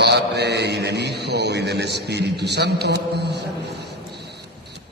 Padre, y del Hijo, y del Espíritu Santo.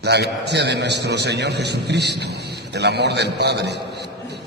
La gracia de nuestro Señor Jesucristo, el amor del Padre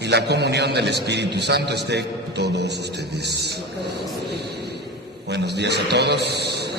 y la comunión del Espíritu Santo esté con todos ustedes. Buenos días a todos.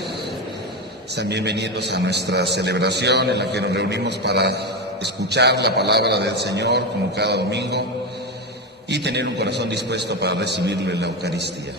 Sean bienvenidos a nuestra celebración en la que nos reunimos para escuchar la palabra del Señor como cada domingo y tener un corazón dispuesto para recibirlo en la Eucaristía.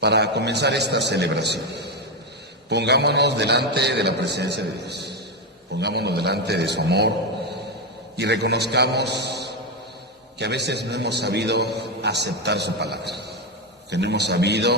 Para comenzar esta celebración, pongámonos delante de la presencia de Dios, pongámonos delante de su amor y reconozcamos que a veces no hemos sabido aceptar su palabra, que no hemos sabido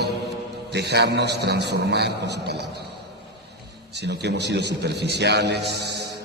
dejarnos transformar con su palabra, sino que hemos sido superficiales,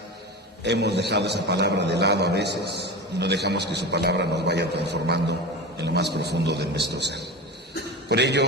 hemos dejado esa palabra de lado a veces y no dejamos que su palabra nos vaya transformando en lo más profundo de nuestro ser. Por ello,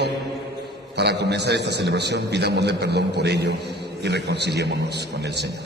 para comenzar esta celebración, pidámosle perdón por ello y reconciliémonos con el Señor.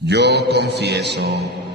Yo confieso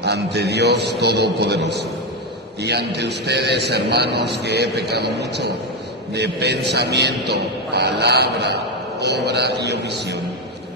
ante Dios Todopoderoso y ante ustedes, hermanos, que he pecado mucho de pensamiento, palabra, obra y omisión,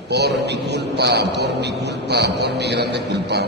por mi culpa, por mi grande culpa.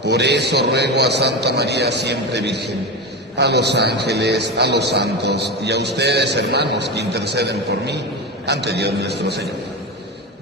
Por eso ruego a Santa María siempre Virgen, a los ángeles, a los santos y a ustedes, hermanos, que interceden por mí ante Dios nuestro Señor.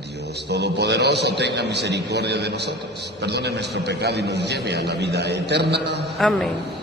Dios Todopoderoso tenga misericordia de nosotros, perdone nuestro pecado y nos lleve a la vida eterna. Amén.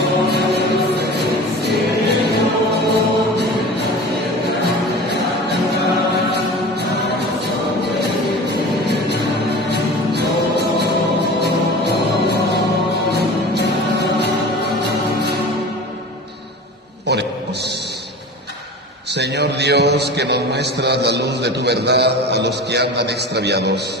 Señor Dios, que nos muestras la luz de tu verdad a los que andan extraviados,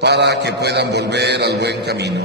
para que puedan volver al buen camino.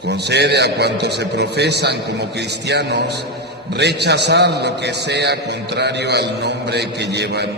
Concede a cuantos se profesan como cristianos rechazar lo que sea contrario al nombre que llevan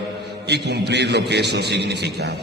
y cumplir lo que eso significa.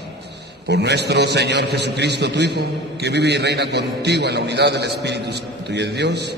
Por nuestro Señor Jesucristo, tu Hijo, que vive y reina contigo en la unidad del Espíritu Santo y es Dios,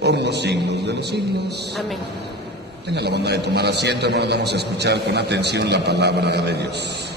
por los siglos de los siglos. Amén. Tenga la bondad de tomar asiento, hermanos, vamos a escuchar con atención la palabra de Dios.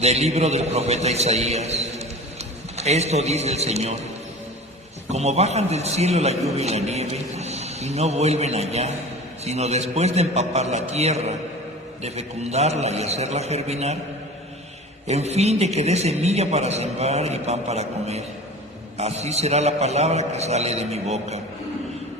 Del libro del profeta Isaías. Esto dice el Señor: como bajan del cielo la lluvia y la nieve, y no vuelven allá, sino después de empapar la tierra, de fecundarla y hacerla germinar, en fin de que dé semilla para sembrar y pan para comer. Así será la palabra que sale de mi boca.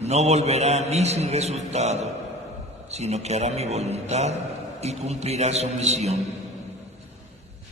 No volverá a mí sin resultado, sino que hará mi voluntad y cumplirá su misión.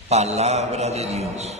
Palabra de Dios.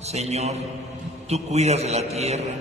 Señor, tú cuidas de la tierra,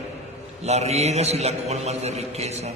la riegas y la colmas de riqueza.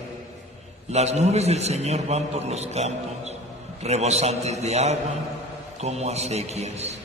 Las nubes del Señor van por los campos, rebosantes de agua como acequias.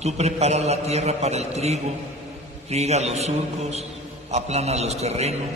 Tú preparas la tierra para el trigo, riegas los surcos, aplanas los terrenos,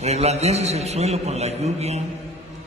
reblandeces el suelo con la lluvia,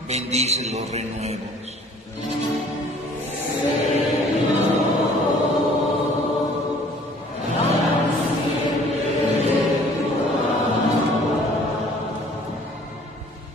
bendices los renuevos.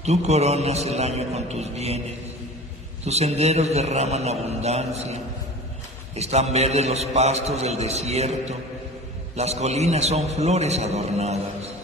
Tú coronas el año con tus bienes, tus senderos derraman abundancia, están verdes los pastos del desierto, las colinas son flores adornadas.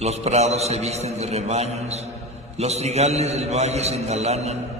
Los prados se visten de rebaños, los trigales del valle se engalanan,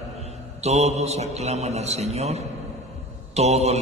todos aclaman al Señor, todos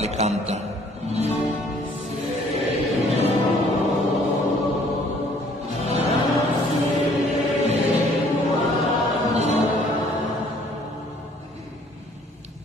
le cantan.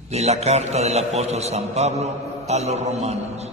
De la carta del apóstol San Pablo a los romanos.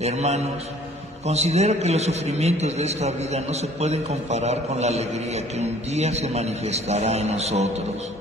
Hermanos, considero que los sufrimientos de esta vida no se pueden comparar con la alegría que un día se manifestará en nosotros,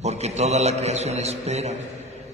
porque toda la creación espera,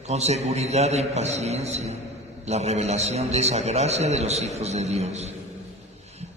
con seguridad e impaciencia, la revelación de esa gracia de los hijos de Dios.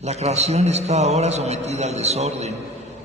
La creación está ahora sometida al desorden,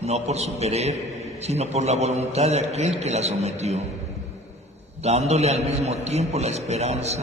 no por su querer, sino por la voluntad de aquel que la sometió, dándole al mismo tiempo la esperanza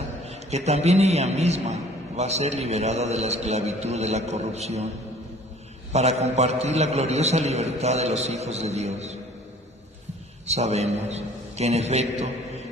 que también ella misma va a ser liberada de la esclavitud de la corrupción, para compartir la gloriosa libertad de los hijos de Dios. Sabemos que en efecto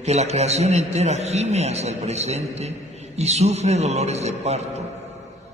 que la creación entera gime hasta el presente y sufre dolores de parto,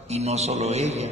y no solo ella,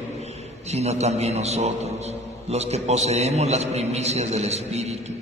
sino también nosotros, los que poseemos las primicias del Espíritu,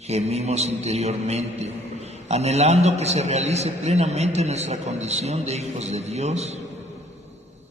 gemimos interiormente, anhelando que se realice plenamente nuestra condición de hijos de Dios,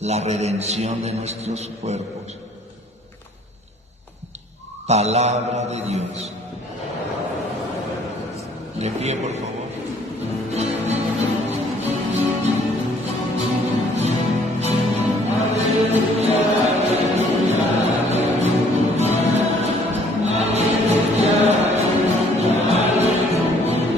la redención de nuestros cuerpos. Palabra de Dios. De pie, por favor.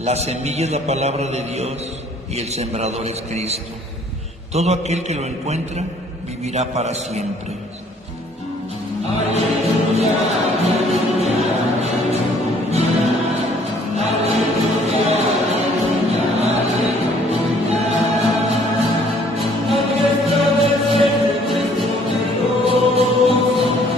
La semilla es la palabra de Dios y el sembrador es Cristo. Todo aquel que lo encuentra vivirá para siempre. Aleluya, aleluya, aleluya,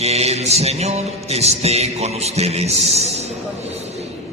Que el Señor esté con ustedes.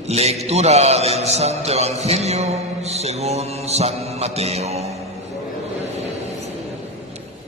Lectura del Santo Evangelio según San Mateo.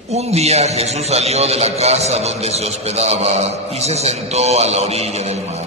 Un día Jesús salió de la casa donde se hospedaba y se sentó a la orilla del mar.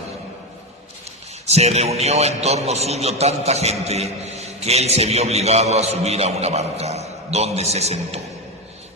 Se reunió en torno suyo tanta gente que él se vio obligado a subir a una barca, donde se sentó.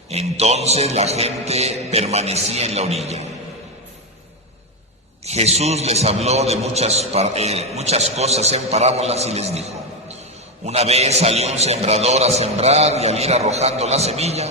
Entonces la gente permanecía en la orilla. Jesús les habló de muchas cosas en parábolas y les dijo: una vez salió un sembrador a sembrar, y al ir arrojando la semilla,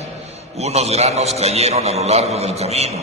unos granos cayeron a lo largo del camino.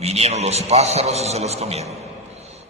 Vinieron los pájaros y se los comieron.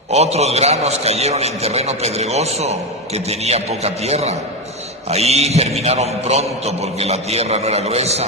Otros granos cayeron en terreno pedregoso, que tenía poca tierra. Ahí germinaron pronto, porque la tierra no era gruesa,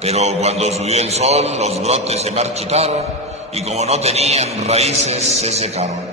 pero cuando subió el sol, los brotes se marchitaron, y como no tenían raíces, se secaron.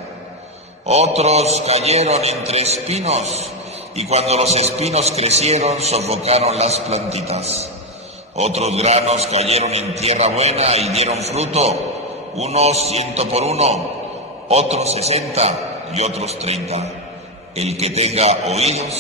Otros cayeron entre espinos, y cuando los espinos crecieron, sofocaron las plantitas. Otros granos cayeron en tierra buena y dieron fruto, unos 100 por uno, otros 60 y otros 30. El que tenga oídos,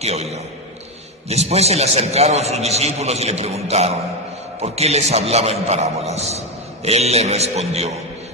que oiga. Después se le acercaron sus discípulos y le preguntaron: ¿por qué les hablaba en parábolas? Él les respondió: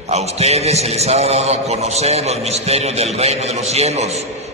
a ustedes se les ha dado a conocer los misterios del reino de los cielos,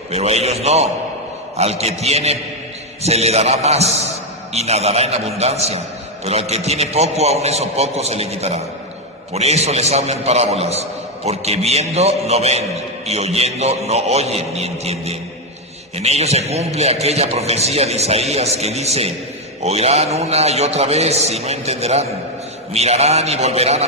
pero a ellos no. Al que tiene se le dará más y nadará en abundancia, pero al que tiene poco, aún eso poco se le quitará. Por eso les hablo en parábolas, porque viendo no ven, y oyendo no oyen ni entienden. En ellos se cumple aquella profecía de Isaías que dice: oirán una y otra vez y no entenderán, mirarán y volverán a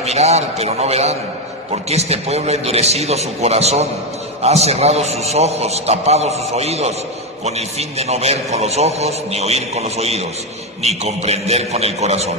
mirar, pero no verán, porque este pueblo ha endurecido su corazón, ha cerrado sus ojos, tapado sus oídos, con el fin de no ver con los ojos, ni oír con los oídos, ni comprender con el corazón,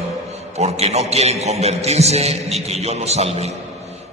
porque no quieren convertirse, ni que yo los salve.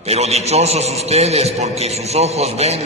Pero dichosos ustedes, porque sus ojos ven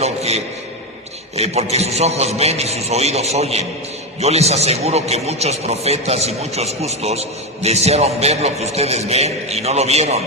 porque sus ojos ven y sus oídos oyen. Yo les aseguro que muchos profetas y muchos justos desearon ver lo que ustedes ven y no lo vieron,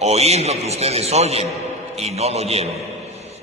oír lo que ustedes oyen y no lo oyeron.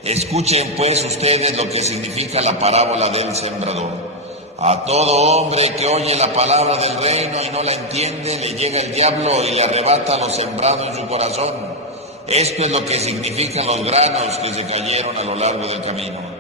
Escuchen pues ustedes lo que significa la parábola del sembrador. A todo hombre que oye la palabra del reino y no la entiende, le llega el diablo y le arrebata lo sembrado en su corazón. Esto es lo que significan los granos que se cayeron a lo largo del camino.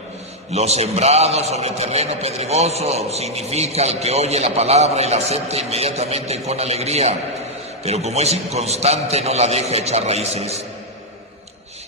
Los sembrados sobre terreno pedregoso significa el que oye la palabra y la acepta inmediatamente con alegría, pero como es inconstante no la deja echar raíces.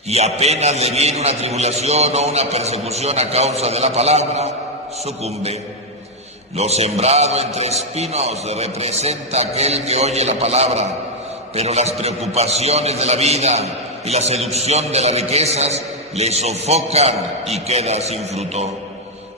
Y apenas le viene una tribulación o una persecución a causa de la palabra, sucumbe. Lo sembrado entre espinos representa aquel que oye la palabra, pero las preocupaciones de la vida y la seducción de las riquezas le sofocan y queda sin fruto.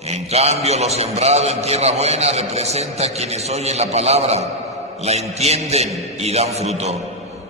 En cambio, lo sembrado en tierra buena representa a quienes oyen la palabra, la entienden y dan fruto.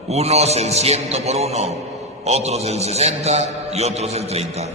Unos el 100 por uno, otros el 60 y otros el 30.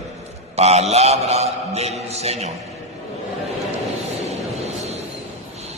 Palabra del Señor.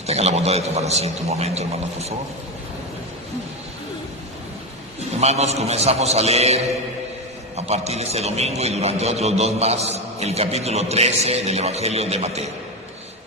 Tengan la bondad de tomar asiento un momento, hermanos, por favor. Hermanos, comenzamos a leer a partir de este domingo y durante otros 2 más el capítulo 13 del Evangelio de Mateo,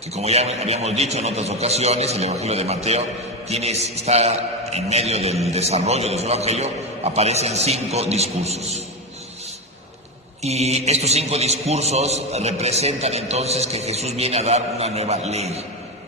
que como ya habíamos dicho en otras ocasiones, el Evangelio de Mateo está en medio del desarrollo de su Evangelio, aparecen 5 discursos. Y estos 5 discursos representan entonces que Jesús viene a dar una nueva ley,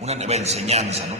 una nueva enseñanza, ¿no?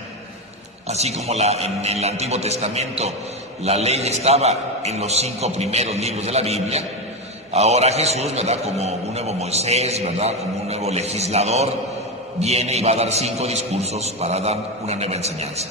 Así como en el Antiguo Testamento la ley estaba en los 5 primeros libros de la Biblia, ahora Jesús, ¿verdad?, como un nuevo Moisés, ¿verdad?, como un nuevo legislador, viene y va a dar 5 discursos para dar una nueva enseñanza,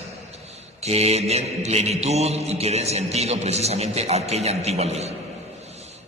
que den plenitud y que den sentido precisamente a aquella antigua ley.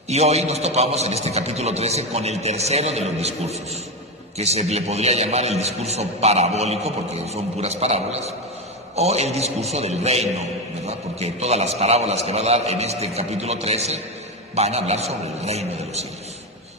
Y hoy nos topamos en este capítulo 13 con el tercero de los discursos, que se le podría llamar el discurso parabólico, porque son puras parábolas, o el discurso del reino, ¿verdad?, porque todas las parábolas que va a dar en este capítulo 13 van a hablar sobre el reino de los cielos,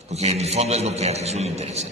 porque en el fondo es lo que a Jesús le interesa.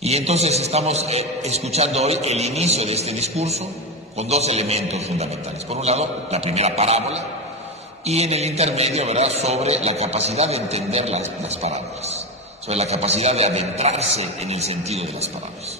Y entonces estamos escuchando hoy el inicio de este discurso con 2 elementos fundamentales. Por un lado, la primera parábola, y en el intermedio, ¿verdad?, sobre la capacidad de entender las parábolas, sobre la capacidad de adentrarse en el sentido de las parábolas.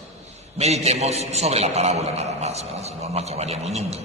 Meditemos sobre la parábola nada más, ¿verdad?, si no, no acabaríamos nunca.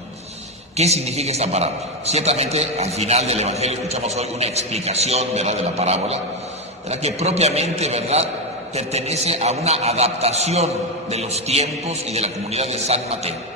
¿Qué significa esta parábola? Ciertamente, al final del Evangelio escuchamos hoy una explicación, ¿verdad?, de la parábola, ¿verdad?, que propiamente, ¿verdad?, pertenece a una adaptación de los tiempos y de la comunidad de San Mateo.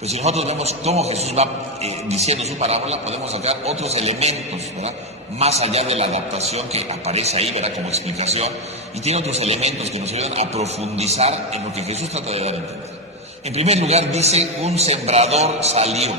Pues si nosotros vemos cómo Jesús va diciendo su parábola, podemos sacar otros elementos, ¿verdad?, más allá de la adaptación que aparece ahí, ¿verdad?, como explicación, y tiene otros elementos que nos ayudan a profundizar en lo que Jesús trata de dar a entender. En primer lugar, dice, un sembrador salió.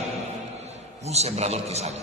Un sembrador que sale.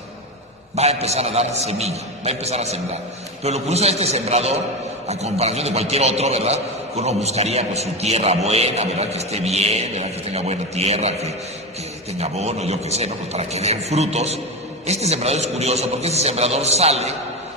Va a empezar a dar semilla, va a empezar a sembrar. Pero lo curioso de este sembrador, a comparación de cualquier otro, ¿verdad?, que uno buscaría pues su tierra buena, ¿verdad?, que esté bien, ¿verdad?, que tenga buena tierra, que tenga abono, yo qué sé, ¿no?, pues para que den frutos. Este sembrador es curioso porque este sembrador sale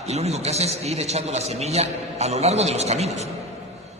y lo único que hace es ir echando la semilla a lo largo de los caminos.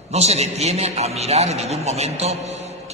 No se detiene a mirar en ningún momento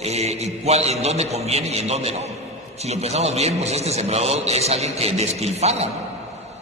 en dónde conviene y en dónde no. Si lo pensamos bien, pues este sembrador es alguien que despilfarra, ¿no?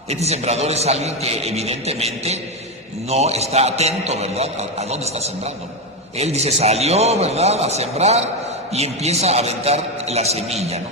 Este sembrador es alguien que evidentemente no está atento, ¿verdad?, a dónde está sembrando. Él dice, salió, ¿verdad?, a sembrar y empieza a aventar la semilla, ¿no?,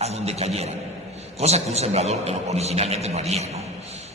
a donde cayera. Cosa que un sembrador originalmente no haría, ¿no?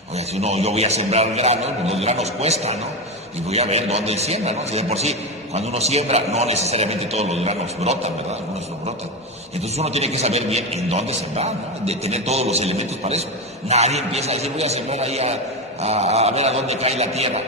O sea, si yo voy a sembrar granos, pues los granos cuestan, ¿no? Y voy a ver dónde siembra, ¿no? Si de por sí, cuando uno siembra, no necesariamente todos los granos brotan, ¿verdad? Algunos no brotan. Entonces uno tiene que saber bien en dónde sembrar, ¿no?, de tener todos los elementos para eso. Nadie empieza a decir, voy a sembrar ahí a ver a dónde cae la tierra.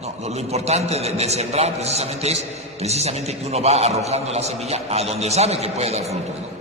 No, lo importante de sembrar precisamente es que uno va arrojando la semilla a donde sabe que puede dar fruto, ¿no?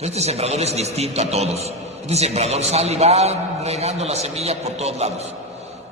Este sembrador es distinto a todos. Este sembrador sale y va regando la semilla por todos lados.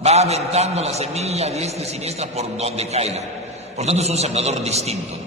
Va aventando la semilla a diestra y siniestra por donde caiga. Por tanto, es un sembrador distinto.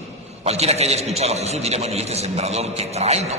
Cualquiera que haya escuchado a Jesús diría, bueno, ¿y este sembrador qué trae, no?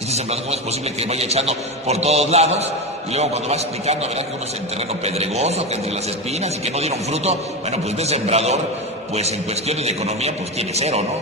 Este sembrador, ¿cómo es posible que vaya echando por todos lados? Y luego cuando va explicando, verá que uno es en terreno pedregoso, que entre las espinas y que no dieron fruto. Bueno, pues este sembrador, pues en cuestiones de economía, pues tiene cero, ¿no?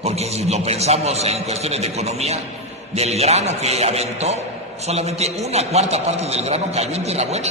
Porque si lo pensamos en cuestiones de economía, del grano que aventó, solamente una cuarta parte del grano cayó en tierra buena.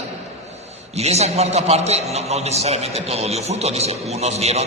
Y de esa cuarta parte, no necesariamente todo dio fruto. Dice, unos dieron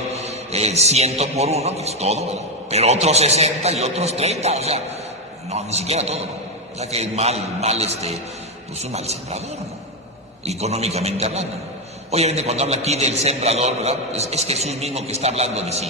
100 por uno, que es todo, ¿verdad?, pero otros 60 y otros 30, o sea, no, ni siquiera todo, ¿no? O sea que es pues un mal sembrador, ¿no?, económicamente hablando, ¿no? Obviamente cuando habla aquí del sembrador, ¿verdad?, es Jesús mismo que está hablando de sí.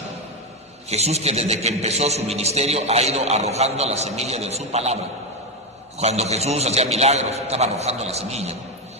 Jesús, que desde que empezó su ministerio ha ido arrojando la semilla de su palabra. Cuando Jesús hacía milagros, estaba arrojando la semilla.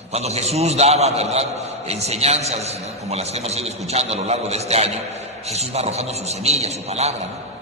Cuando Jesús daba, ¿verdad?, enseñanzas, ¿no?, como las que hemos ido escuchando a lo largo de este año, Jesús va arrojando su semilla, su palabra, ¿no?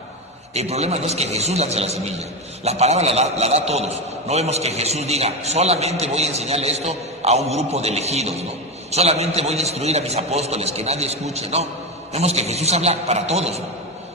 El problema no es que Jesús lance la semilla, la palabra la da a todos. No vemos que Jesús diga, solamente voy a enseñarle esto a un grupo de elegidos, ¿no? Solamente voy a instruir a mis apóstoles, que nadie escuche, no. Vemos que Jesús habla para todos, ¿no?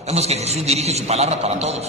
Vemos que Jesús dirige su palabra para todos.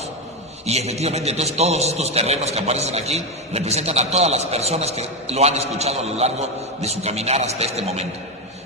Y efectivamente, entonces, todos estos terrenos que aparecen aquí representan a todas las personas que lo han escuchado a lo largo de su caminar hasta este momento.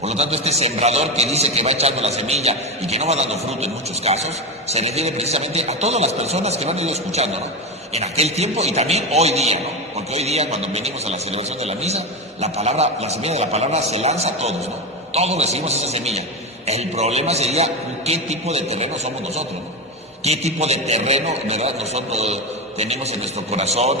Por lo tanto, este sembrador que dice que va echando la semilla y que no va dando fruto en muchos casos, se refiere precisamente a todas las personas que lo han ido escuchando, ¿no?, en aquel tiempo y también hoy día, ¿no? Porque hoy día, cuando venimos a la celebración de la misa, la semilla de la palabra se lanza a todos, ¿no? Todos recibimos esa semilla. El problema sería qué tipo de terreno somos nosotros, ¿no? ¿Qué tipo de terreno, verdad, nosotros tenemos en nuestro corazón,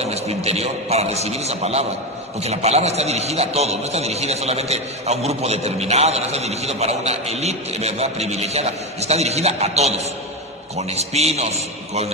en nuestro interior, para recibir esa palabra? Porque la palabra está dirigida a todos, no está dirigida solamente a un grupo determinado, no está dirigida para una élite, ¿verdad?, privilegiada, está dirigida a todos, con espinos, con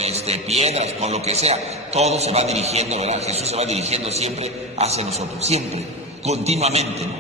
piedras, con lo que sea, todo se va dirigiendo, ¿verdad? Jesús se va dirigiendo siempre hacia nosotros, siempre, continuamente, ¿no?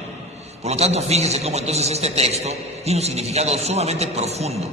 Por lo tanto, fíjense cómo entonces este texto tiene un significado sumamente profundo,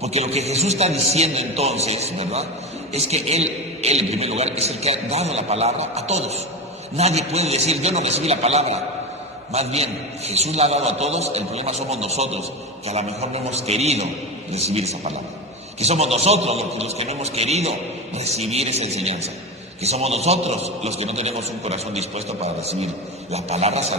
porque lo que Jesús está diciendo entonces, ¿verdad?, es que Él en primer lugar es el que ha dado la palabra a todos. Nadie puede decir, yo no recibí la palabra. Más bien, Jesús la ha dado a todos, el problema somos nosotros, que a lo mejor no hemos querido recibir esa palabra. Que somos nosotros los que no hemos querido recibir esa enseñanza. Que somos nosotros los que no tenemos un corazón dispuesto para recibir. La palabra se ha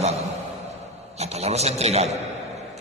dado, la palabra se ha entregado.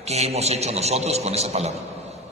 ¿Qué hemos hecho nosotros con esa palabra?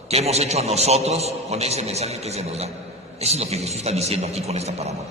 ¿Qué hemos hecho nosotros con ese mensaje que se nos da? Eso es lo que Jesús está diciendo aquí con esta parábola.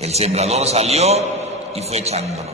El sembrador salió y fue echándolo.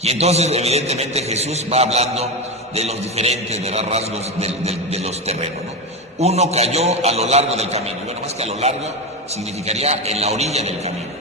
Y entonces, evidentemente, Jesús va hablando de los diferentes, ¿verdad?, rasgos de los terrenos, ¿no? Uno cayó a lo largo del camino. Bueno, más que a lo largo, significaría en la orilla del camino.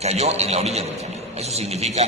Cayó en la orilla del camino. Eso significa,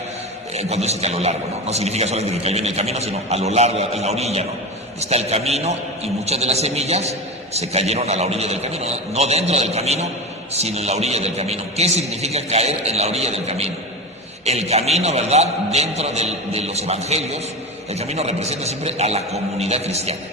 cuando dice que a lo largo, ¿no? No significa solamente que cayó en el camino, sino a lo largo, en la orilla, ¿no? está el camino y muchas de las semillas se cayeron a la orilla del camino, no dentro del camino, sino en la orilla del camino. ¿Qué significa caer en la orilla del camino? El camino, ¿verdad? Dentro de los evangelios, el camino representa siempre a la comunidad cristiana.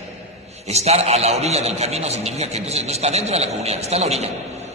Estar a la orilla del camino significa que entonces no está dentro de la comunidad, está a la orilla.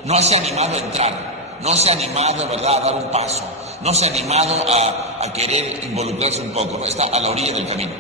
No se ha animado a entrar, no se ha animado, ¿verdad?, a dar un paso, no se ha animado a querer involucrarse un poco, ¿no? Está a la orilla del camino.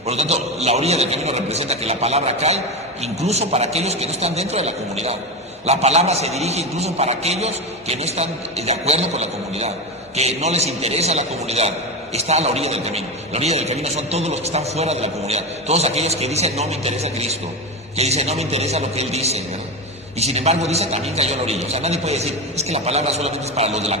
Por lo tanto, la orilla del camino representa que la palabra cae incluso para aquellos que no están dentro de la comunidad. La palabra se dirige incluso para aquellos que no están de acuerdo con la comunidad, que no les interesa la comunidad. Está a la orilla del camino. La orilla del camino son todos los que están fuera de la comunidad, todos aquellos que dicen no me interesa Cristo, que dicen no me interesa lo que Él dice, ¿verdad? Y sin embargo dice también cayó a la orilla. O sea, nadie puede decir es que la palabra solamente es para los de la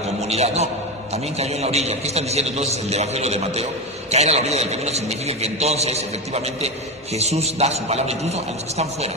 comunidad. No, también cayó en la orilla. ¿Qué están diciendo entonces el Evangelio de Mateo? Caer a la orilla del camino significa que entonces efectivamente Jesús da su palabra incluso a los que están fuera.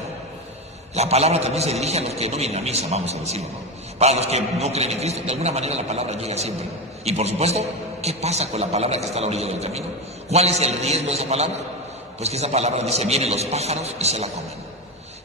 La palabra también se dirige a los que no vienen a misa, vamos a decirlo, ¿no? Para los que no creen en Cristo, de alguna manera la palabra llega siempre. Y por supuesto, ¿qué pasa con la palabra que está a la orilla del camino? ¿Cuál es el riesgo de esa palabra? Pues que esa palabra dice, vienen los pájaros y se la comen.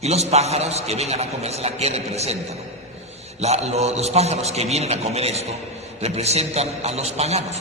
Y los pájaros que vengan a comérsela, ¿qué representan? Los pájaros que vienen a comer esto representan a los paganos.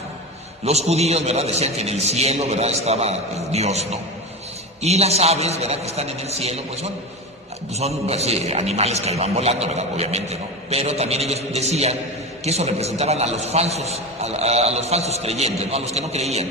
Los judíos, ¿verdad?, decían que en el cielo, ¿verdad?, estaba Dios, ¿no? Y las aves, ¿verdad?, que están en el cielo, pues son animales que van volando, ¿verdad?, obviamente, ¿no? Pero también ellos decían que eso representaban a los falsos creyentes, ¿no?, a los que no creían,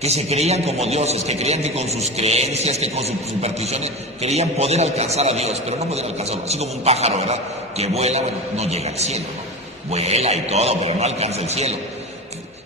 que se creían como dioses, que creían que con sus creencias, que con sus supersticiones, creían poder alcanzar a Dios, pero no poder alcanzarlo, así como un pájaro, ¿verdad?, que vuela, bueno, no llega al cielo, ¿no? Vuela y todo, pero no alcanza el cielo.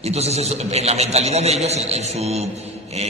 Y entonces eso, en la mentalidad de ellos, en su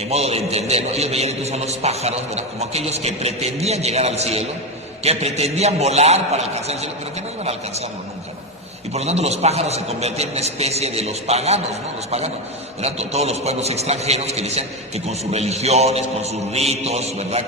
modo de entender, ¿no?, ellos veían incluso a los pájaros, ¿verdad?, como aquellos que pretendían llegar al cielo, que pretendían volar para alcanzar el cielo, pero que no iban a alcanzarlo nunca, ¿no? Y por lo tanto los pájaros se convertían en una especie de los paganos, ¿no? Los paganos, ¿verdad? Todos los pueblos extranjeros que dicen que con sus religiones, con sus ritos, ¿verdad?,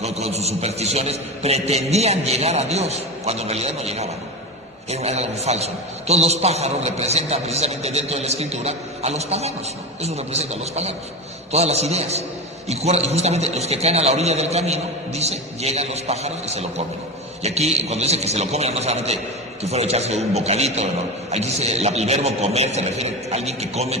con sus supersticiones, pretendían llegar a Dios, cuando en realidad no llegaban, ¿no? Era algo falso. Todos los pájaros representan precisamente dentro de la escritura a los paganos, ¿no? Eso representa a los paganos, todas las ideas. Y justamente los que caen a la orilla del camino, dice, llegan los pájaros y se lo comen. Y aquí, cuando dice que se lo comen, no solamente que fuera a echarse un bocadito, ¿no? Aquí el verbo comer se refiere a alguien que come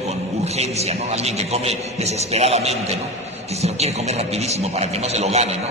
con urgencia, ¿no? Alguien que come desesperadamente, ¿no? Que se lo quiere comer rapidísimo para que no se lo gane, ¿no?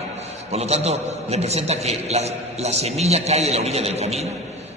Por lo tanto, representa que la semilla cae a la orilla del camino,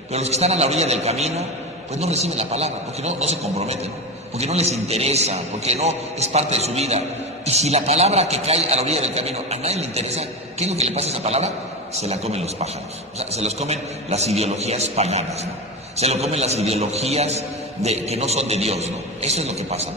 pero los que están a la orilla del camino, pues no reciben la palabra, porque no se comprometen, porque no les interesa, porque no es parte de su vida. Y si la palabra que cae a la orilla del camino a nadie le interesa, ¿qué es lo que le pasa a esa palabra? Se la comen los pájaros. O sea, se los comen las ideologías paganas, ¿no? Se lo comen las ideologías que no son de Dios, ¿no? Eso es lo que pasa.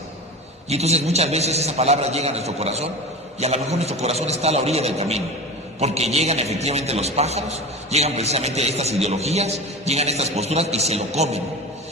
Y entonces muchas veces esa palabra llega a nuestro corazón y a lo mejor nuestro corazón está a la orilla del camino. Porque llegan efectivamente los pájaros, llegan precisamente estas ideologías, llegan estas posturas y se lo comen.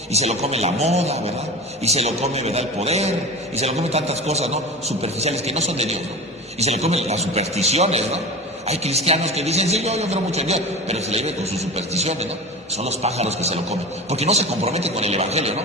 Y se lo come la moda, ¿verdad? Y se lo come, ¿verdad?, el poder, y se lo come tantas cosas, ¿no?, superficiales que no son de Dios, ¿no? Y se le comen las supersticiones, ¿no? Hay cristianos que dicen, sí, yo creo mucho en Dios, pero se le vive con sus supersticiones, ¿no? Son los pájaros que se lo comen, porque no se comprometen con el Evangelio, ¿no?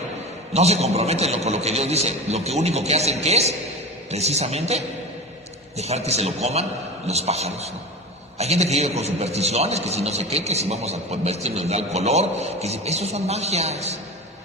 No se comprometen con lo que Dios dice. Lo que único que hacen, ¿qué es? Precisamente dejar que se lo coman los pájaros, ¿no? Hay gente que vive con supersticiones, que si no sé qué, que si vamos a vestirnos de tal color, que si... Eso son magias.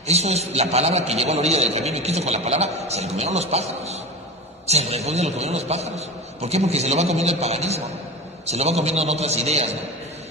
Eso es la palabra que llegó a la orilla del camino. ¿Y qué hizo con la palabra? Se lo comieron los pájaros. Se lo comieron los pájaros. ¿Por qué? Porque se lo va comiendo el paganismo, ¿no? Se lo va comiendo en otras ideas, ¿no?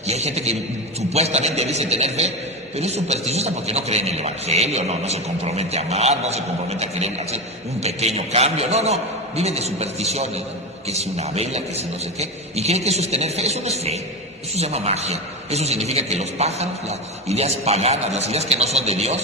Y hay gente que supuestamente dice tener fe, pero es supersticiosa porque no cree en el Evangelio, no se compromete a amar, no se compromete a querer hacer un pequeño cambio, no, viven de supersticiones, ¿no? Que si una vela, que si no sé qué, y creen que eso es tener fe. Eso no es fe, eso se llama magia. Eso significa que los pájaros, las ideas paganas, las ideas que no son de Dios,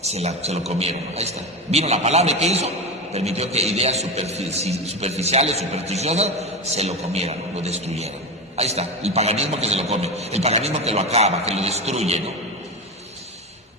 se lo comieron. Ahí está. Vino la palabra y ¿qué hizo? Permitió que ideas superficiales, supersticiosas, se lo comieran, lo destruyeran. Ahí está, el paganismo que se lo come, el paganismo que lo acaba, que lo destruye, ¿no?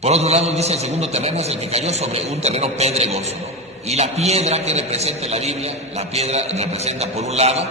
Por otro lado, dice el segundo terreno es el que cayó sobre un terreno pedregoso, ¿no? Y la piedra que representa la Biblia, la piedra representa por un lado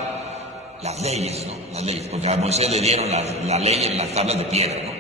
las leyes, ¿no? Las leyes, porque a Moisés le dieron la ley en las tablas de piedra, ¿no?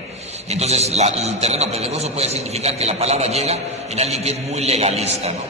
Entonces, el terreno pedregoso puede significar que la palabra llega en alguien que es muy legalista, ¿no?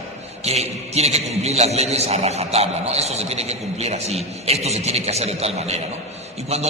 que tiene que cumplir las leyes a rajatabla, ¿no? Esto se tiene que cumplir así, esto se tiene que hacer de tal manera, ¿no? Y cuando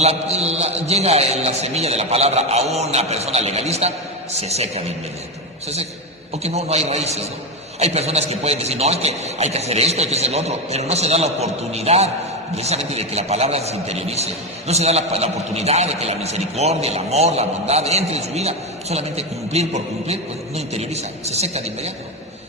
llega la semilla de la palabra a una persona legalista, se seca de inmediato, se seca, porque no hay raíces, ¿no? Hay personas que pueden decir, no, es que hay que hacer esto, hay que hacer lo otro, pero no se da la oportunidad precisamente de que la palabra se interiorice, no se da la oportunidad de que la misericordia, el amor, la bondad entre en su vida, solamente cumplir por cumplir, pues no interioriza, se seca de inmediato.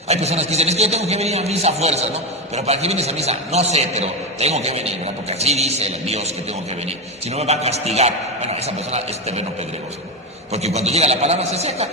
Hay personas que dicen, es que yo tengo que venir a misa a fuerza, ¿no? Pero ¿para qué vienes a misa? No sé, pero tengo que venir, ¿verdad? Porque así dice el Dios que tengo que venir. Si no me va a castigar, bueno, esa persona es terreno pedregoso, ¿no? Porque cuando llega la palabra se seca,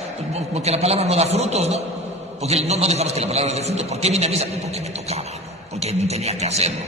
porque la palabra no da frutos, ¿no? Porque no dejamos que la palabra dé fruto. ¿Por qué vine a misa? Pues porque me tocaba, ¿no? Porque tenía que hacerlo.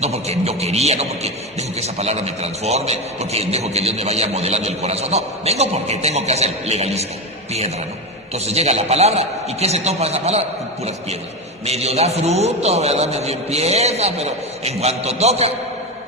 No porque yo quería, no porque dejo que esa palabra me transforme, porque dejo que Dios me vaya modelando el corazón. No, vengo porque tengo que hacer, legalista, piedra, ¿no? Entonces llega la palabra, ¿y qué se topa esa palabra? Puras piedras. Medio da fruto, ¿verdad? Medio empieza, pero en cuanto toca,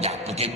ya, porque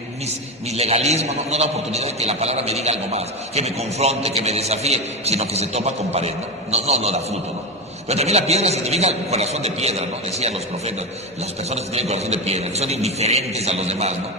mi legalismo no da oportunidad de que la palabra me diga algo más, que me confronte, que me desafíe, sino que se topa con pared, ¿no? No da fruto, ¿no? Pero también la piedra significa el corazón de piedra, ¿no? Decían los profetas, las personas que tienen corazón de piedra, que son indiferentes a los demás, ¿no?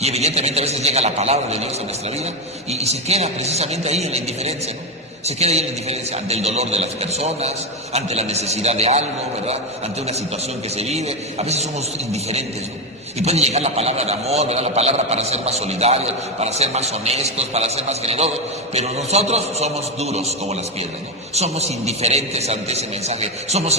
Y evidentemente a veces llega la palabra de Dios en nuestra vida y se queda precisamente ahí en la indiferencia, ¿no? Se queda ahí en la indiferencia ante el dolor de las personas, ante la necesidad de algo, ¿verdad? Ante una situación que se vive. A veces somos indiferentes, ¿no? Y puede llegar la palabra de amor, ¿verdad? La palabra para ser más solidarios, para ser más honestos, para ser más generosos. Pero nosotros somos duros como las piedras, ¿no? Somos indiferentes ante ese mensaje, somos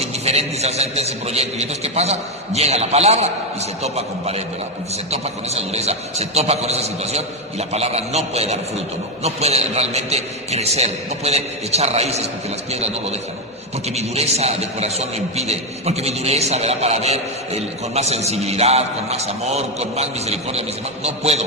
indiferentes ante ese proyecto. Y entonces, ¿qué pasa? Llega la palabra y se topa con pared, ¿verdad? Porque se topa con esa dureza, se topa con esa situación y la palabra no puede dar fruto, ¿no? No puede realmente crecer, no puede echar raíces porque las piedras no lo dejan, ¿no? Porque mi dureza de corazón lo impide, porque mi dureza, ¿verdad? Para ver con más sensibilidad, con más amor, con más misericordia a mis hermanos, no puedo.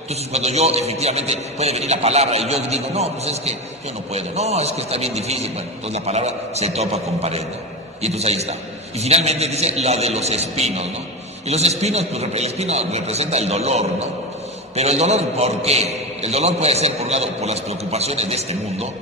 Entonces cuando yo efectivamente puede venir la palabra y yo digo, no, pues es que yo no puedo, no, es que está bien difícil, bueno, entonces la palabra se topa con pared, ¿no? Y entonces ahí está. Y finalmente dice la de los espinos, ¿no? Y los espinos, pues el espino representa el dolor, ¿no? Pero el dolor, ¿por qué? El dolor puede ser por un lado por las preocupaciones de este mundo,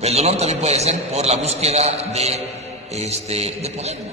pero el dolor también puede ser por la búsqueda de poder, ¿no?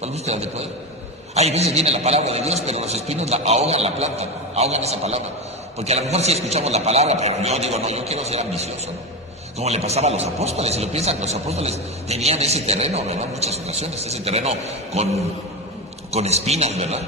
Por la búsqueda de poder. Hay veces viene la palabra de Dios, pero los espinos ahogan la planta, ¿no? Ahogan esa palabra. Porque a lo mejor sí escuchamos la palabra, pero yo digo, no, yo quiero ser ambicioso, ¿no? Como le pasaba a los apóstoles, si lo piensan, los apóstoles tenían ese terreno, ¿verdad? En muchas ocasiones, ese terreno con espinas, ¿verdad?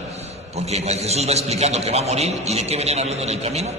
Porque cuando Jesús va explicando que va a morir y de qué venían hablando en el camino,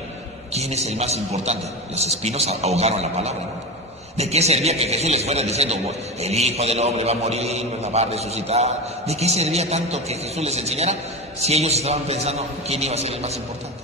¿quién es el más importante? Los espinos ahogaron la palabra, ¿no? ¿De qué servía que Jesús les fuera diciendo, el Hijo del Hombre va a morir, va a resucitar? ¿De qué servía tanto que Jesús les enseñara si ellos estaban pensando quién iba a ser el más importante?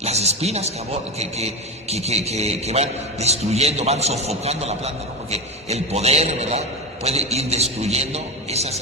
Las espinas que van destruyendo, van sofocando la planta, ¿no? Porque el poder, ¿verdad?, puede ir destruyendo esa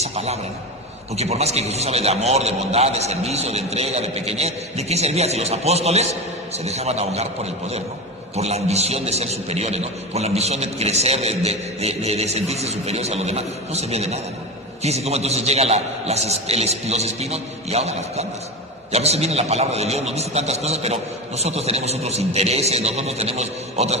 palabra, ¿no? Porque por más que Jesús hable de amor, de bondad, de servicio, de entrega, de pequeñez, ¿de qué servía si los apóstoles se dejaban ahogar por el poder, ¿no? Por la ambición de ser superiores, ¿no? Por la ambición de crecer, de sentirse superiores a los demás. No servía de nada, ¿no? Fíjense cómo entonces llegan los espinos y ahogan las plantas. Y a veces viene la palabra de Dios, nos dice tantas cosas, pero nosotros tenemos otros intereses, nosotros tenemos otras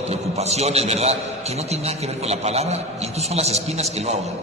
preocupaciones, ¿verdad?, que no tienen nada que ver con la palabra, y entonces son las espinas que lo ahogan.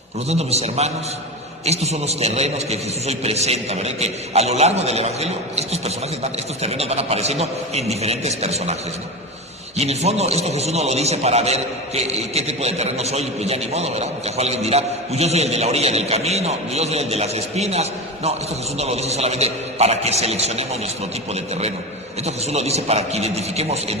Por lo tanto, mis hermanos, estos son los terrenos que Jesús hoy presenta, ¿verdad? Que a lo largo del Evangelio estos terrenos van apareciendo en diferentes personajes, ¿no? Y en el fondo esto Jesús nos lo dice para ver qué tipo de terreno soy, y pues ya ni modo, ¿verdad? Porque alguien dirá, pues yo soy el de la orilla del camino, yo soy el de las espinas. No, esto Jesús no lo dice solamente para que seleccionemos nuestro tipo de terreno. Esto Jesús lo dice para que identifiquemos en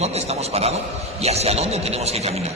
dónde estamos parados y hacia dónde tenemos que caminar.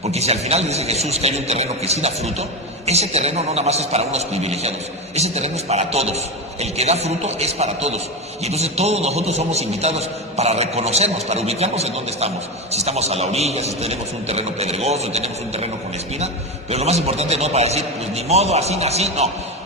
Porque si al final dice Jesús que hay un terreno que sí da fruto, ese terreno no nada más es para unos privilegiados, ese terreno es para todos. El que da fruto es para todos. Y entonces todos nosotros somos invitados para reconocernos, para ubicarnos en dónde estamos. Si estamos a la orilla, si tenemos un terreno pedregoso, si tenemos un terreno con espina. Pero lo más importante no para decir, pues ni modo, así, no.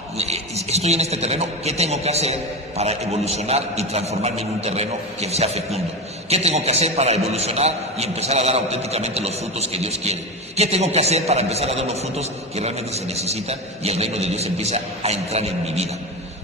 Estoy en este terreno, ¿qué tengo que hacer para evolucionar y transformarme en un terreno que sea fecundo? ¿Qué tengo que hacer para evolucionar y empezar a dar auténticamente los frutos que Dios quiere? ¿Qué tengo que hacer para empezar a dar los frutos que realmente se necesitan y el reino de Dios empiece a entrar en mi vida?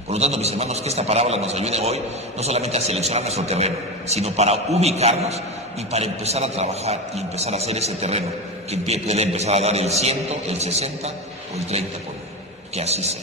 Por lo tanto, mis hermanos, que esta parábola nos ayude hoy no solamente a seleccionar nuestro terreno, sino para ubicarnos y para empezar a trabajar y empezar a hacer ese terreno que puede empezar a dar el 100, el 60 o el 30 por uno. Que así sea.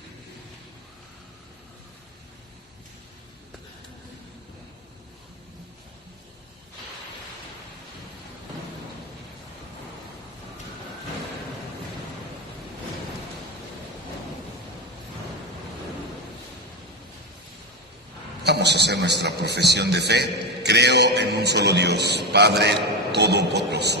Vamos a hacer nuestra profesión de fe. Creo en un solo Dios, Padre Todopoderoso,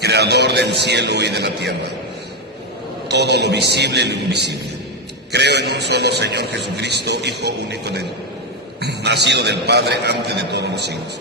Creador del cielo y de la tierra, todo lo visible y lo invisible. Creo en un solo Señor Jesucristo, Hijo único de Dios, nacido del Padre antes de todos los siglos,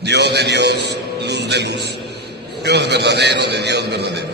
Dios de Dios, luz de luz, Dios verdadero de Dios verdadero,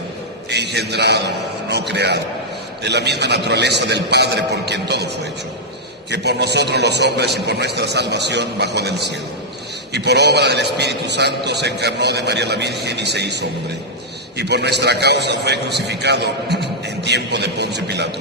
engendrado, no creado, de la misma naturaleza del Padre por quien todo fue hecho, que por nosotros los hombres y por nuestra salvación bajó del cielo, y por obra del Espíritu Santo se encarnó de María la Virgen y se hizo hombre, y por nuestra causa fue crucificado en tiempo de Poncio Pilato,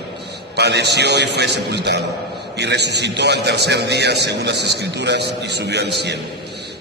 padeció y fue sepultado, y resucitó al tercer día según las Escrituras y subió al cielo,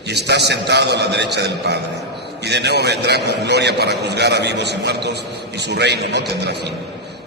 y está sentado a la derecha del Padre, y de nuevo vendrá con gloria para juzgar a vivos y muertos, y su reino no tendrá fin.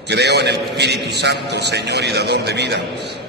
Creo en el Espíritu Santo, Señor y dador de vida,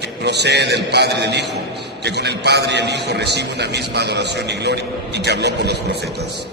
que procede del Padre y del Hijo, que con el Padre y el Hijo recibe una misma adoración y gloria, y que habló por los profetas,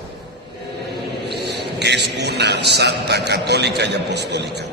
que es una santa, católica y apostólica.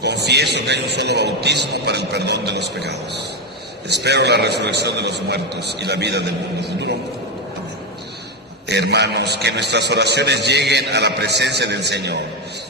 Confieso que hay un solo bautismo para el perdón de los pecados. Espero la resurrección de los muertos y la vida del mundo futuro. Amén. Hermanos, que nuestras oraciones lleguen a la presencia del Señor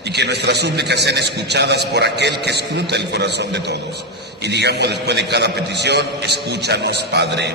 y que nuestras súplicas sean escuchadas por aquel que escruta el corazón de todos. Y digamos después de cada petición, escúchanos, Padre.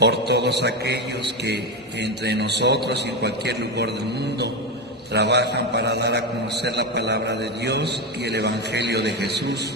Por todos aquellos que entre nosotros y en cualquier lugar del mundo trabajan para dar a conocer la palabra de Dios y el Evangelio de Jesús,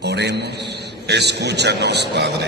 oremos. Escúchanos, Padre.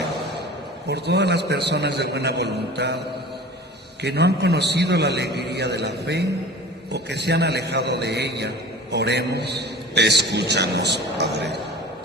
Por todas las personas de buena voluntad que no han conocido la alegría de la fe o que se han alejado de ella, oremos. Escúchanos, Padre.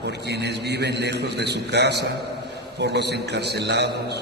Por quienes viven lejos de su casa, por los encarcelados,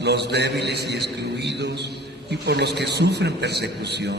los débiles y excluidos, y por los que sufren persecución,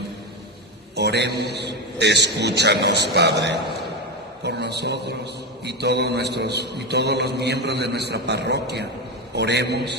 oremos. Escúchanos, Padre. Por nosotros y todos los miembros de nuestra parroquia, oremos.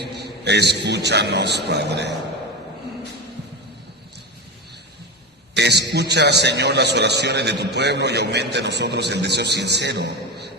Escúchanos, Padre. Escucha, Señor, las oraciones de tu pueblo y aumenta en nosotros el deseo sincero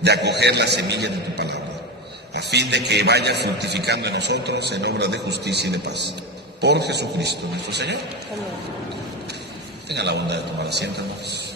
de acoger la semilla de tu palabra, a fin de que vaya fructificando en nosotros en obras de justicia y de paz. Por Jesucristo nuestro Señor. Amén. Tengan la bondad de tomar asiento, hermanos.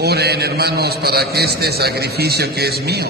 Oren, hermanos, para que este sacrificio que es mío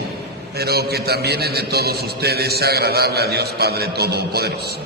pero que también es de todos ustedes, sea agradable a Dios Padre Todopoderoso.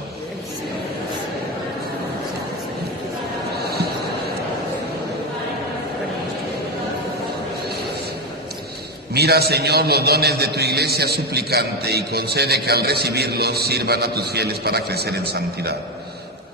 Mira, Señor, los dones de tu iglesia suplicante y concede que al recibirlos sirvan a tus fieles para crecer en santidad.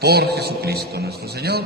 Por Jesucristo nuestro Señor.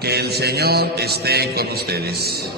Que el Señor esté con ustedes.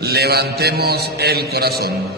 Levantemos el corazón.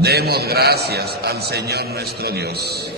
Demos gracias al Señor nuestro Dios.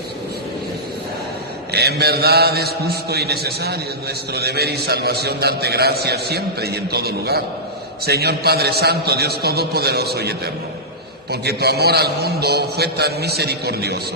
En verdad es justo y necesario, es nuestro deber y salvación darte gracias siempre y en todo lugar. Señor Padre Santo, Dios Todopoderoso y Eterno, porque tu amor al mundo fue tan misericordioso,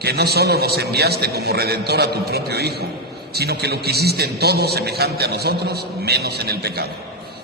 que no solo nos enviaste como Redentor a tu propio Hijo, sino que lo quisiste en todo semejante a nosotros, menos en el pecado,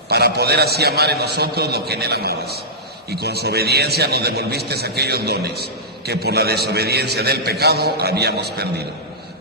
para poder así amar en nosotros lo que en él amabas. Y con su obediencia nos devolviste aquellos dones que por la desobediencia del pecado habíamos perdido.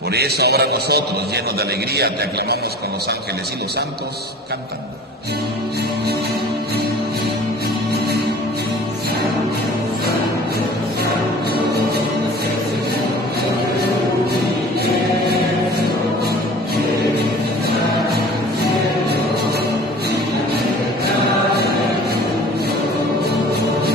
Por eso ahora nosotros, llenos de alegría, te aclamamos con los ángeles y los santos, cantando.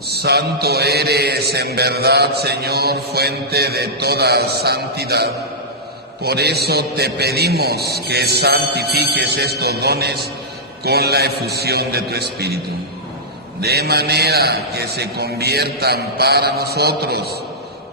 Santo eres en verdad, Señor, fuente de toda santidad. Por eso te pedimos que santifiques estos dones con la efusión de tu Espíritu, de manera que se conviertan para nosotros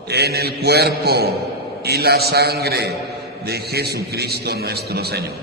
en el cuerpo y la sangre de Jesucristo nuestro Señor,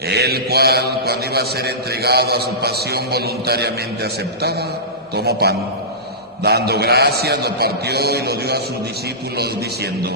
el cual, cuando iba a ser entregado a su pasión voluntariamente aceptada, tomó pan. Dando gracias, lo partió y lo dio a sus discípulos, diciendo: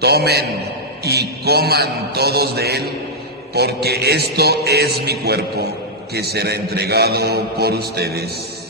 tomen y coman todos de él, porque esto es mi cuerpo, que será entregado por ustedes.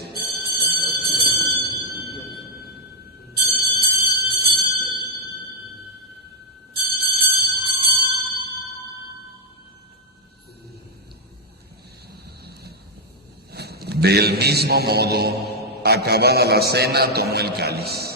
Del mismo modo, acabada la cena, tomó el cáliz.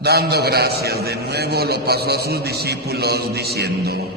Dando gracias de nuevo, lo pasó a sus discípulos, diciendo: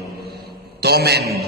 tomen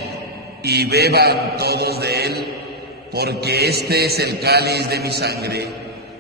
y beban todos de él, porque este es el cáliz de mi sangre,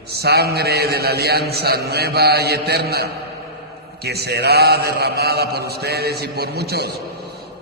sangre de la alianza nueva y eterna, que será derramada por ustedes y por muchos,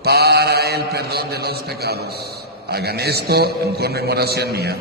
para el perdón de los pecados. Hagan esto en conmemoración mía.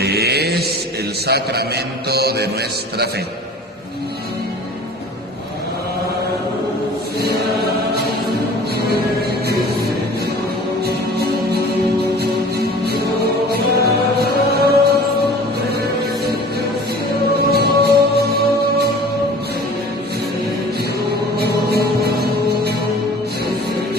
Este es el sacramento de nuestra fe.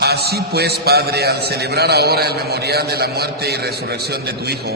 Así pues, Padre, al celebrar ahora el memorial de la muerte y resurrección de tu Hijo,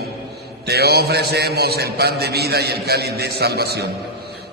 te ofrecemos el pan de vida y el cáliz de salvación,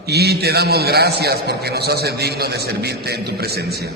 y te damos gracias porque nos haces dignos de servirte en tu presencia.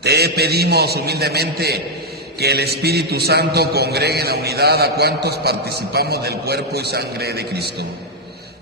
Te pedimos humildemente que el Espíritu Santo congregue en la unidad a cuantos participamos del cuerpo y sangre de Cristo.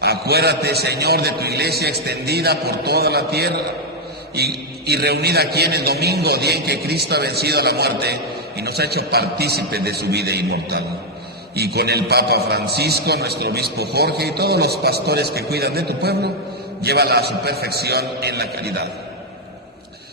Acuérdate, Señor, de tu iglesia extendida por toda la tierra y reunida aquí en el domingo, día en que Cristo ha vencido a la muerte y nos ha hecho partícipes de su vida inmortal. Y con el Papa Francisco, nuestro obispo Jorge y todos los pastores que cuidan de tu pueblo, llévala a su perfección en la caridad.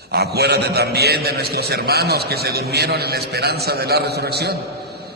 Acuérdate también de nuestros hermanos que se durmieron en la esperanza de la resurrección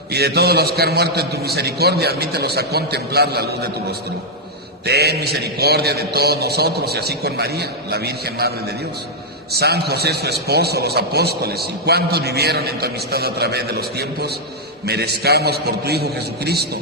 y de todos los que han muerto en tu misericordia, admítelos a contemplar la luz de tu rostro. Ten misericordia de todos nosotros y así con María, la Virgen Madre de Dios, San José su esposo, los apóstoles y cuantos vivieron en tu amistad a través de los tiempos, merezcamos por tu Hijo Jesucristo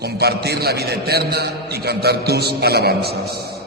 compartir la vida eterna y cantar tus alabanzas.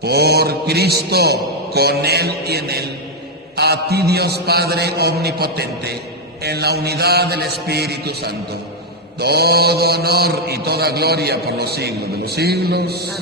Por Cristo, con Él y en Él, a ti Dios Padre omnipotente, en la unidad del Espíritu Santo, todo honor y toda gloria por los siglos de los siglos.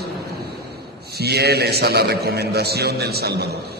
Fieles a la recomendación del Salvador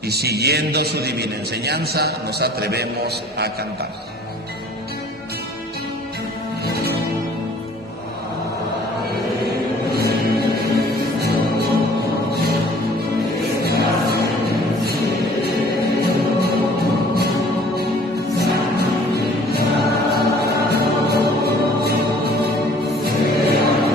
y siguiendo su divina enseñanza, nos atrevemos a cantar.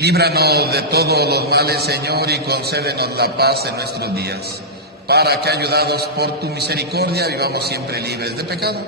Líbranos de todos los males, Señor, y concédenos la paz en nuestros días, para que, ayudados por tu misericordia, vivamos siempre libres de pecado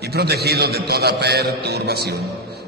y protegidos de toda perturbación,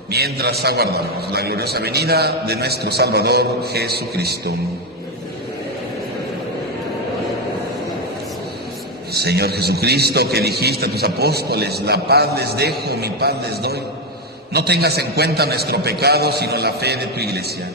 mientras aguardamos la gloriosa venida de nuestro Salvador Jesucristo. Señor Jesucristo, que dijiste a tus apóstoles, la paz les dejo, mi paz les doy, no tengas en cuenta nuestro pecado, sino la fe de tu iglesia.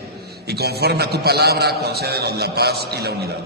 Y conforme a tu palabra, concédenos la paz y la unidad.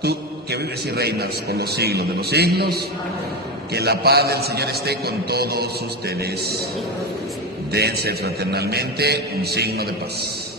Tú, que vives y reinas por los siglos de los siglos, que la paz del Señor esté con todos ustedes. Dense fraternalmente un signo de paz.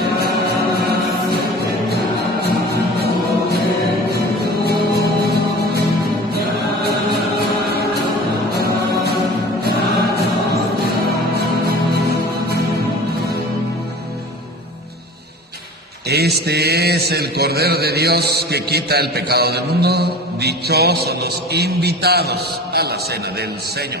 Este es el Cordero de Dios que quita el pecado del mundo. Dichosos los invitados a la cena del Señor.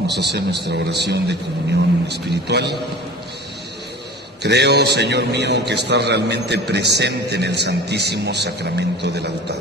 Vamos a hacer nuestra oración de comunión espiritual. Creo, Señor mío, que estás realmente presente en el Santísimo Sacramento del altar.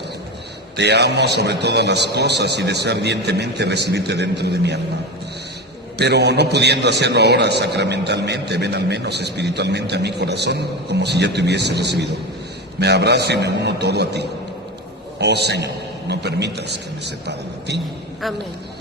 Te amo sobre todas las cosas y deseo ardientemente recibirte dentro de mi alma. Pero no pudiendo hacerlo ahora sacramentalmente, ven al menos espiritualmente a mi corazón, como si ya te hubiese recibido. Me abrazo y me uno todo a ti. Oh Señor, no permitas que me separe de ti. Amén.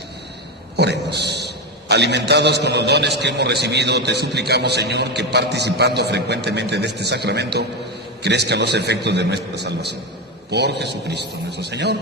Oremos. Alimentados con los dones que hemos recibido, te suplicamos, Señor, que participando frecuentemente de este sacramento, crezcan los efectos de nuestra salvación. Por Jesucristo nuestro Señor.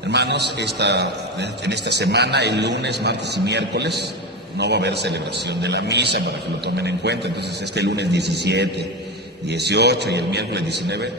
Hermanos, en esta semana, el lunes, martes y miércoles, no va a haber celebración de la misa para que lo tomen en cuenta. Entonces, este lunes 17, 18 y el miércoles 19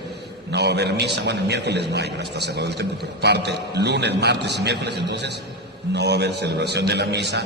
no va a haber misa. Bueno, el miércoles no hay, no está cerrado el templo, pero aparte, lunes, martes y miércoles, entonces no va a haber celebración de la misa,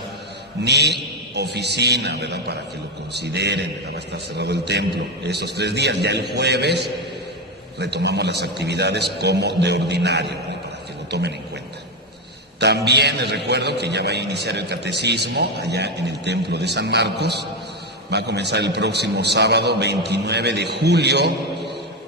ni oficina, ¿verdad? Para que lo consideren, ¿verdad? Va a estar cerrado el templo esos 3 días. Ya el jueves retomamos las actividades como de ordinario, ¿verdad? Para que lo tomen en cuenta. También les recuerdo que ya va a iniciar el catecismo allá en el templo de San Marcos. Va a comenzar el próximo sábado 29 de julio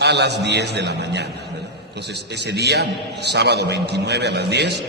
a las 10 de la mañana, ¿verdad? Entonces ese día, sábado 29 a las 10,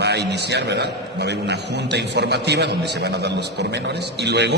va a iniciar, ¿verdad? Va a haber una junta informativa donde se van a dar los pormenores y luego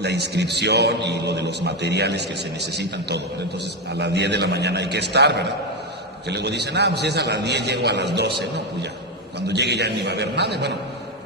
la inscripción y lo de los materiales que se necesitan, todo, ¿verdad? Entonces a las 10 de la mañana hay que estar, ¿verdad? Que luego dicen, pues si es a las 10 llego a las 12, no, pues ya, cuando llegue ya ni va a haber nada, y bueno,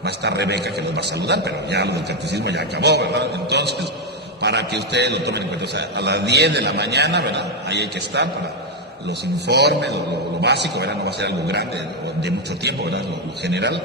va a estar Rebeca que los va a saludar, pero ya lo del catecismo ya acabó, ¿verdad? Entonces, para que ustedes lo tomen en cuenta, o sea, a las 10 de la mañana, ¿verdad? Ahí hay que estar para los informes, lo básico, ¿verdad? No va a ser algo grande, de mucho tiempo, ¿verdad? Lo general.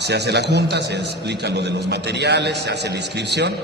Se hace la junta, se explica lo de los materiales, se hace la inscripción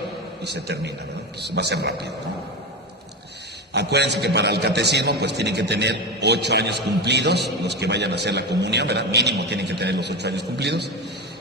y se termina, ¿verdad? Entonces va a ser rápido, ¿no? Acuérdense que para el catecismo pues tienen que tener 8 años cumplidos, los que vayan a hacer la comunión, ¿verdad? Mínimo tienen que tener los 8 años cumplidos.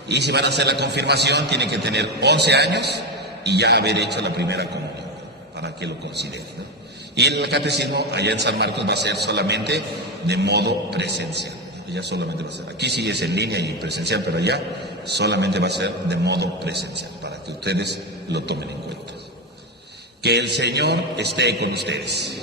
Y si van a hacer la confirmación tienen que tener 11 años y ya haber hecho la primera comunión, ¿verdad? Para que lo consideren, ¿no? Y el catecismo allá en San Marcos va a ser solamente de modo presencial. Allá solamente va a ser. Aquí sí es en línea y presencial, pero allá solamente va a ser de modo presencial, para que ustedes lo tomen en cuenta. Que el Señor esté con ustedes.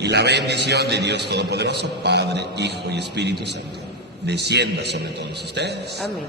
Y la bendición de Dios Todopoderoso, Padre, Hijo y Espíritu Santo, descienda sobre todos ustedes. Amén.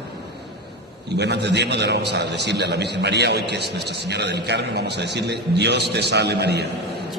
Y bueno, antes de irnos, ahora vamos a decirle a la Virgen María, hoy que es Nuestra Señora del Carmen, vamos a decirle, Dios te salve María,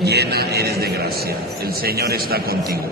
llena eres de gracia, el Señor está contigo.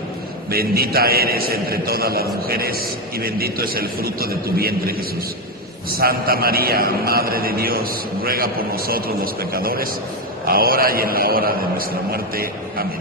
Bendita eres entre todas las mujeres y bendito es el fruto de tu vientre, Jesús. Santa María, Madre de Dios, ruega por nosotros los pecadores, ahora y en la hora de nuestra muerte. Amén.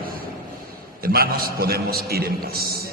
Hermanos, podemos ir en paz.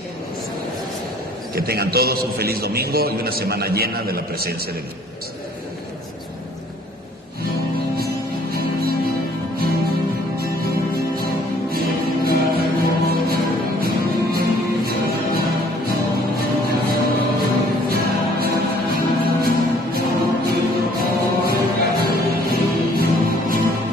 Que tengan todos un feliz domingo y una semana llena de la presencia de Dios.